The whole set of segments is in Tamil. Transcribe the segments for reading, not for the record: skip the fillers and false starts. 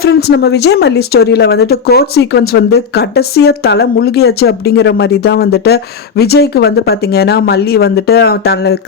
ஃப்ரெண்ட்ஸ், நம்ம விஜய் மல்லி ஸ்டோரியில் வந்துட்டு கோர்ட் சீக்வன்ஸ் வந்து கடைசியாக தலை முழுகியாச்சு அப்படிங்கிற மாதிரி தான் வந்துட்டு விஜய்க்கு வந்து பார்த்தீங்கன்னா மல்லி வந்துட்டு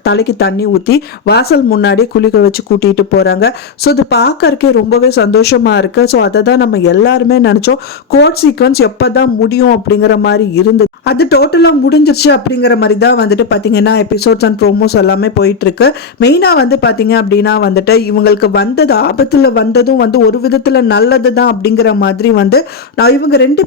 தலைக்கு தண்ணி ஊற்றி வாசல் முன்னாடி குளிக்க வச்சு கூட்டிகிட்டு போகிறாங்க. ஸோ இது பார்க்கறக்கே ரொம்பவே சந்தோஷமாக இருக்குது. ஸோ அதை தான் நம்ம எல்லாருமே நினச்சோம். கோர்ட் சீக்வன்ஸ் எப்போ தான் முடியும் அப்படிங்கிற மாதிரி இருந்தது. அது டோட்டலாக முடிஞ்சிருச்சு அப்படிங்கிற மாதிரி தான் வந்துட்டு பார்த்தீங்கன்னா எபிசோட்ஸ் அண்ட் ப்ரோமோஸ் எல்லாமே போயிட்டுருக்கு. மெயினாக வந்து பார்த்தீங்க அப்படின்னா வந்துட்டு இவங்களுக்கு வந்தது ஆபத்தில் வந்ததும் வந்து ஒரு விதத்தில் நல்லது தான் அப்படிங்கிற மாதிரி வந்து நான் இவங்க ரெண்டு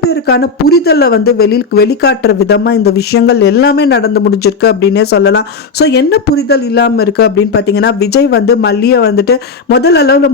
பேருக்கான புரிதலை வந்து வெளிக்காட்டுற விதமாக இந்த விஷயங்கள் எல்லாமே நடந்து முடிஞ்சிருக்கு அப்படின்னே சொல்லலாம். ஸோ என்ன புரிதல் இல்லாமல் இருக்கு அப்படின்னு பார்த்தீங்கன்னா, விஜய் வந்து மல்லியை வந்துட்டு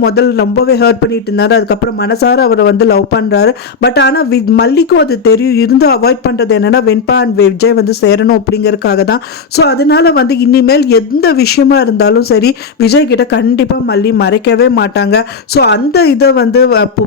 முதல் ரொம்பவே ஹர்ட் பண்ணிட்டு இருந்தாரு. அதுக்கப்புறம் மனசார அவரை வந்து லவ் பண்ணுறாரு. பட் ஆனால் மல்லிக்கும் அது தெரியும். இருந்து அவாய்ட் பண்ணுறது என்னன்னா வெண்பா அண்ட் விஜய் வந்து சேரணும் அப்படிங்கிறதுக்காக தான். ஸோ அதனால வந்து இனிமேல் எந்த விஷயமா இருந்தாலும் சரி விஜய் கிட்ட கண்டிப்பாக மல்லி மறைக்கவே மாட்டாங்க. ஸோ அந்த இதை வந்து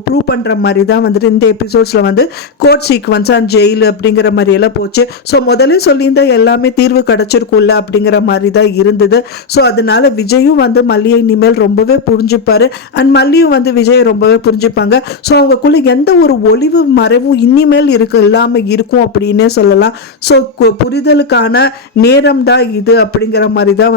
ப்ரூவ் பண்ணுற மாதிரி தான் வந்துட்டு இந்த எபிசோட்ஸில் வந்து கோர்ட் சீக்வன்ஸ் அண்ட் ஜெயில் அப்படிங்கிற மாதிரி எல்லாம் போச்சு. ஸோ முதல்ல சொல்லியிருந்த எல்லாமே தீர்வு கிடச்சிருக்கும்ல அப்படிங்கிற மாதிரி தான் இருந்தது. ஸோ அதனால விஜயும் வந்து மல்லியை இனிமேல் ரொம்பவே புரிஞ்சுப்பாரு அண்ட் மல்லியும் வந்து விஜயை ரொம்பவே புரிஞ்சுப்பாங்க. ஸோ அவங்களுக்குள்ள எந்த ஒரு ஒளிவு மறைவும் இனிமேல் இல்லாமல் இருக்கும் அப்படின்னே சொல்லலாம். ஸோ புரிதலுக்கான நேரம் தான் இது அப்படிங்கிற மாதிரி தான்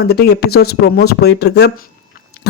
வந்துட்டு எபிசோட்ஸ் ப்ரோமோஸ் போயிட்டுருக்கு.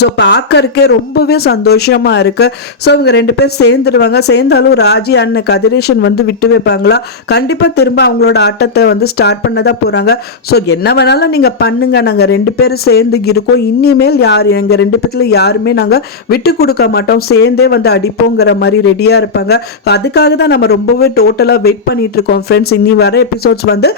ஸோ பார்க்கறக்கே ரொம்பவே சந்தோஷமாக இருக்குது. ஸோ இவங்க ரெண்டு பேர் சேர்ந்துடுவாங்க. சேர்ந்தாலும் ராஜி அண்ணன் கதிரேஷன் வந்து விட்டு வைப்பாங்களா? கண்டிப்பாக திரும்ப அவங்களோட ஆட்டத்தை வந்து ஸ்டார்ட் பண்ண தான் போகிறாங்க. ஸோ என்ன வேணாலும் நீங்கள் பண்ணுங்க, நாங்கள் ரெண்டு பேரும் சேர்ந்து இருக்கோம். இனிமேல் எங்கள் ரெண்டு பேர்த்துல யாருமே நாங்கள் விட்டு கொடுக்க மாட்டோம், சேர்ந்தே வந்து அடிப்போங்கிற மாதிரி ரெடியாக இருப்பாங்க. அதுக்காக தான் நம்ம ரொம்பவே டோட்டலாக வெயிட் பண்ணிட்டு இருக்கோம் ஃப்ரெண்ட்ஸ். இனி வர எபிசோட்ஸ் வந்து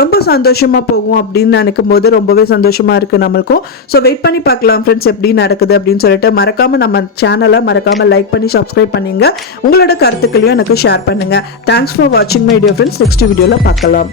ரொம்ப சந்தோஷமாக போகும் அப்படின்னு நினைக்கும் போது ரொம்பவே சந்தோஷமாக இருக்குது நம்மளுக்கும். ஸோ வெயிட் பண்ணி பார்க்கலாம் ஃப்ரெண்ட்ஸ் எப்படி நடக்குது அப்படின்னு சொல்லிட்டு. மறக்காம நம்ம சேனலை மறக்காம லைக் பண்ணி சப்ஸ்கிரைப் பண்ணுங்க. உங்களோட கருத்துக்களையும் எனக்கு ஷேர் பண்ணுங்க. தேங்க்ஸ் ஃபார் வாட்சிங் மை டியர் ஃப்ரெண்ட்ஸ். நெக்ஸ்ட் வீடியோல பார்க்கலாம்.